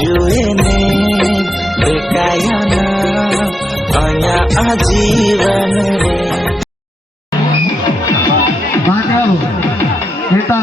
जुएने बेकायाना अया आजीवन रे मानव kita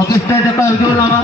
office teh japa ujung nama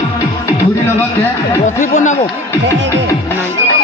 budi lobak ya Kopi pun nabo.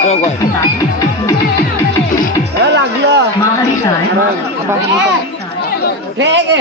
Oh, gua. Lagi ya. mahari sai Lege.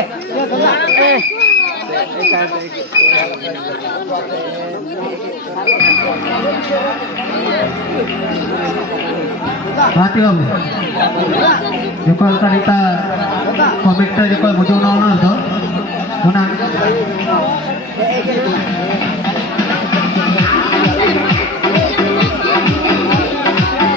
Mati om. Jokal kita komikta jokal ujung nama tu, mana?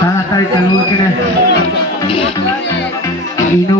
ताड़ाताड़ी चलू के इनु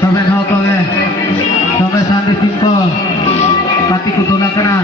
तबे न तबे तबे शांति सिंह को काती को तोला कना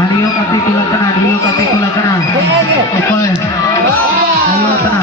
आनियो काती तोला कना नियो काती तोला कना ओके आयो तना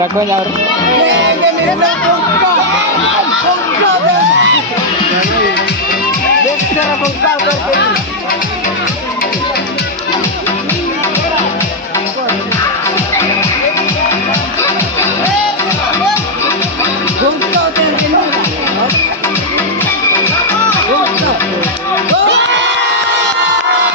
Rako nyaur.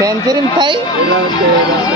सेंचुरी में खाई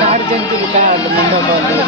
हर सेंचुरी का मुंडा बांध दिया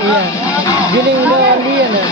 iya giling udah wali ya na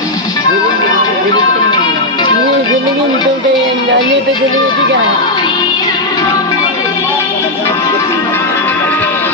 ini giling itu deh nanya itu giling tiga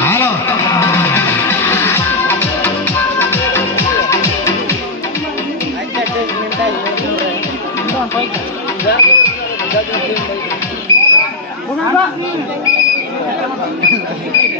halo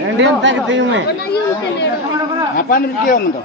Indian tak ketemu me. Apa nih kau mentu?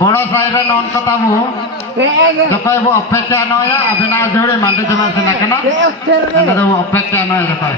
बड़ा साइड नॉन कताबू जको वो अपेक्षा नया अभिना जोड़े मांडे जमा से नकना अंदर वो अपेक्षा नया जको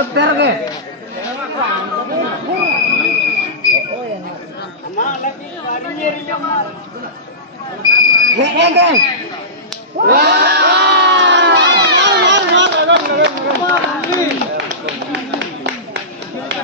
उत्तर के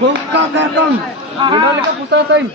Buka karton. Udah leka pusasain.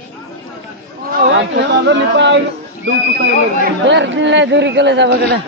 Aku kalau nipai dua pusain lagi. Derne duri kalau sama kena.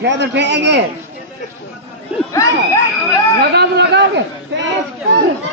क्या तो ठेकेंगे लगा दो लगाओगे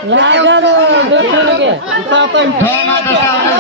लगा दो दो लगे उठाते हैं ठेना तो सामने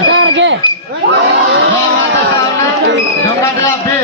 उतार के ठेना तो सामने जोंगाड़िया भी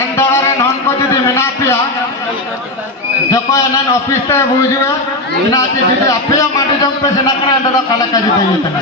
अंदर नॉन को जुदी मिना पिया जको एनन ऑफिस ते बुझुए इना ची जुदी अपिया माटी जम पे से नकरा अंदर तो काला का जुदी इतना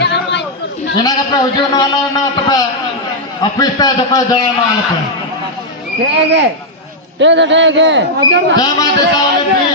इना के पे हुजून वाला ना तो पे ऑफिस ते जको जड़ा ना वाला पे ठेके दे दो ठेके जय माता सावली भी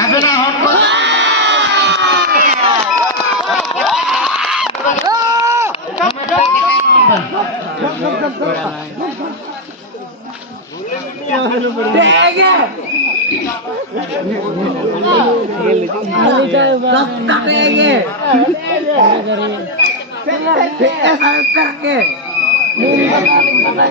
अभी ना हमको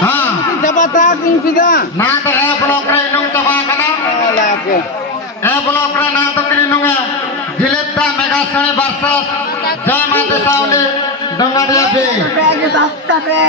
हाँ Jabatan king pida. ना तो ए ब्लॉक रे इनुंग तबा कना ए ब्लॉक रे ना तो किनुंग जिलेता मेगा सने वर्षस जय माते सावली डंगाडिया बे Pegi sasta ke.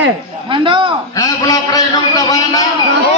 Mando. ए ब्लॉक रे इनुंग तबा ना ए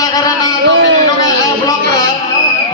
जगह रे ना तो किनुंग ए ब्लॉक रे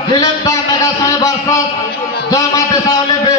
जिलेता मेगा सने वर्षस जय माते सावली बे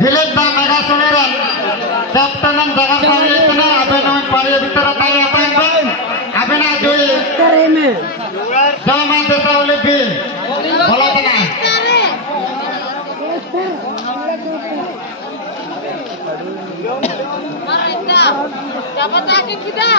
जिलेता मेगा सने रे कैप्टन जगह सावली तना अबे नों पारी भीतर ताई अबे ना जोई Tere me. Sama desa oleh B. Bola tengah. Dapat lagi kita.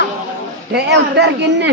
Te utter kinne.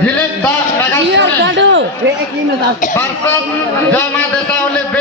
Hilik da Iya Megasone. kado. Te kinne das. Versus Sama desa oleh B.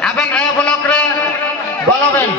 Aben A blok re boloben.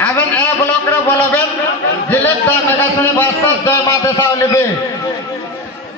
Aben A blok re boloben. Hilik da Megasone versus Sama desa oleh B.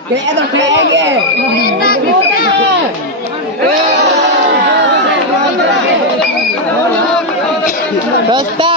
Te edo te ege. Sasta.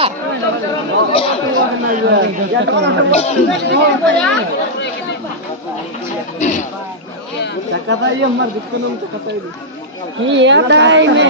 Iya dai me.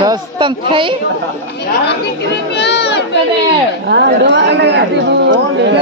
Sastan thai.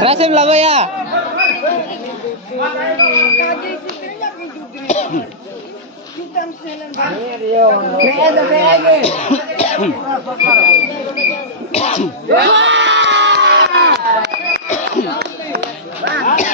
Rasim lago ya.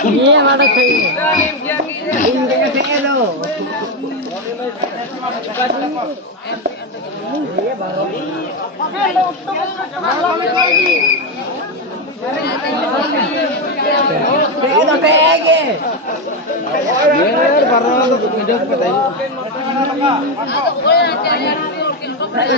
Iya mana sih? Ini kayak lo. Itu tege. Biar baru video बताइए.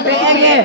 Tege.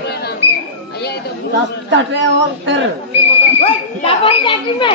Sasta tege order. Dapat lagi me.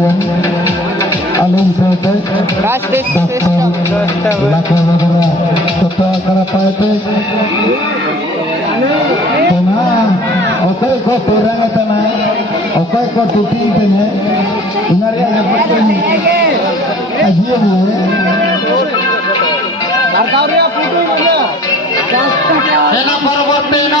Ena परवर्ती नौ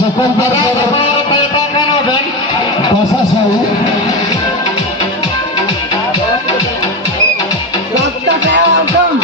सफल पैदा कनो Ben कोसा साउ Sasta tege welcome.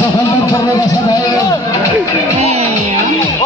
सफल करने का समय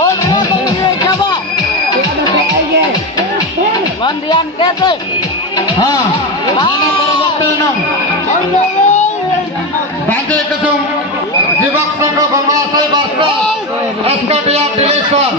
और ये coba. Itu tege. Mandian kete. हाँ ena परवर्ती नौ बाजे कसम जीवक संघ गंगा से वर्षा एस्कटिया दिलेश्वर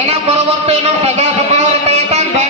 ena परवर्ती नौ सदा सफल पैदा बाजे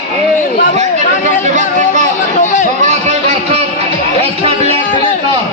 कसम जीवक संघ गंगा से वर्षा एस्कटिया दिलेश्वर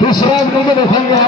दूसरा नंबर देखेंगे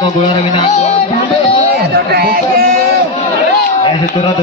को गोला रवीना ऐसे तुरंत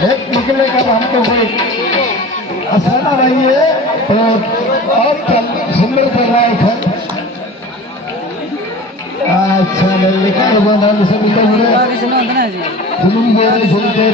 एक निकले का हमको कोई आसाना नहीं है और सुंदर कर रहा है। अच्छा लिखा हुआ नाम से निकल हुए फिल्म दे रहे सुनते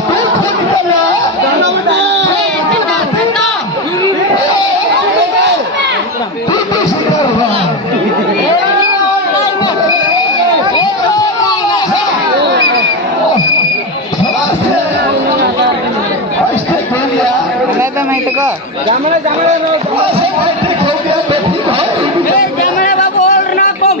बाबू और ना कम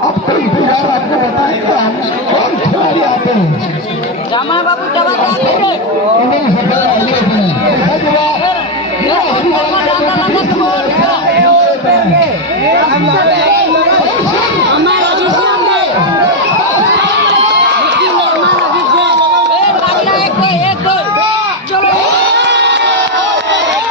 अब तो इंतजार आपको बताएंगे हम कौन खिलाड़ी आते हैं। जामा बाबू जबरदस्त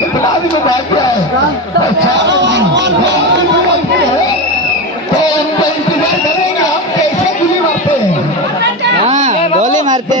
कितना भी में बात क्या है तो उनको इंतजार करेंगे हम कैसे गोली मारते हैं। हाँ गोली मारते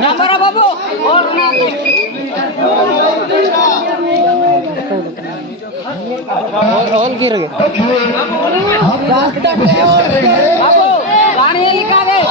हमारा बाबू और ना और गिर गए बाबू गाड़ी लिखा गए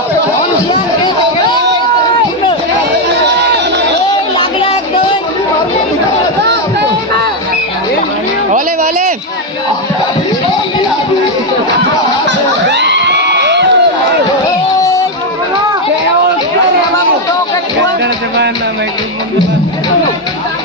बोले बोले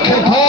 देखो